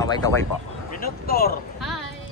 Kaway-kaway po. Pinuktor.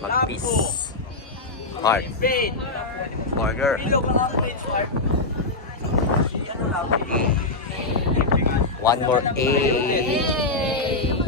Mag-peace. Heart. Burger. One more A.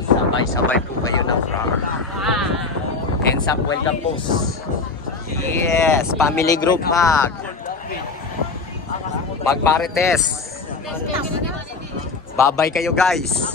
Sabay-sabay po kayo ng flower. Hands up, welcome post. Yes, family group hug. Magparites. Babay kayo guys.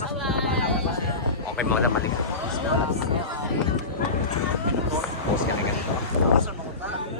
Okay mo na mali. Post ka na ganito.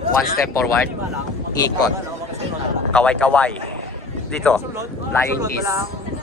One step forward. Ikot. Kaway-kaway. Dito. Flying kiss.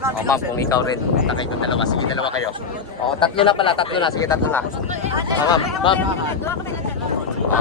O ma'am, kung ikaw rin, takay ko dalawa. Sige, dalawa kayo. O, tatlo na pala, tatlo na. Sige, tatlo na. O ma'am, ma'am.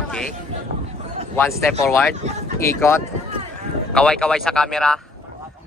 Okay. One step forward. Ikot. Kaway-kaway sa camera.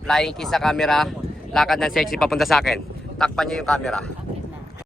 Flying kiss sa camera. Lakad ng sexy papunta sa akin. Takpan niyo yung camera.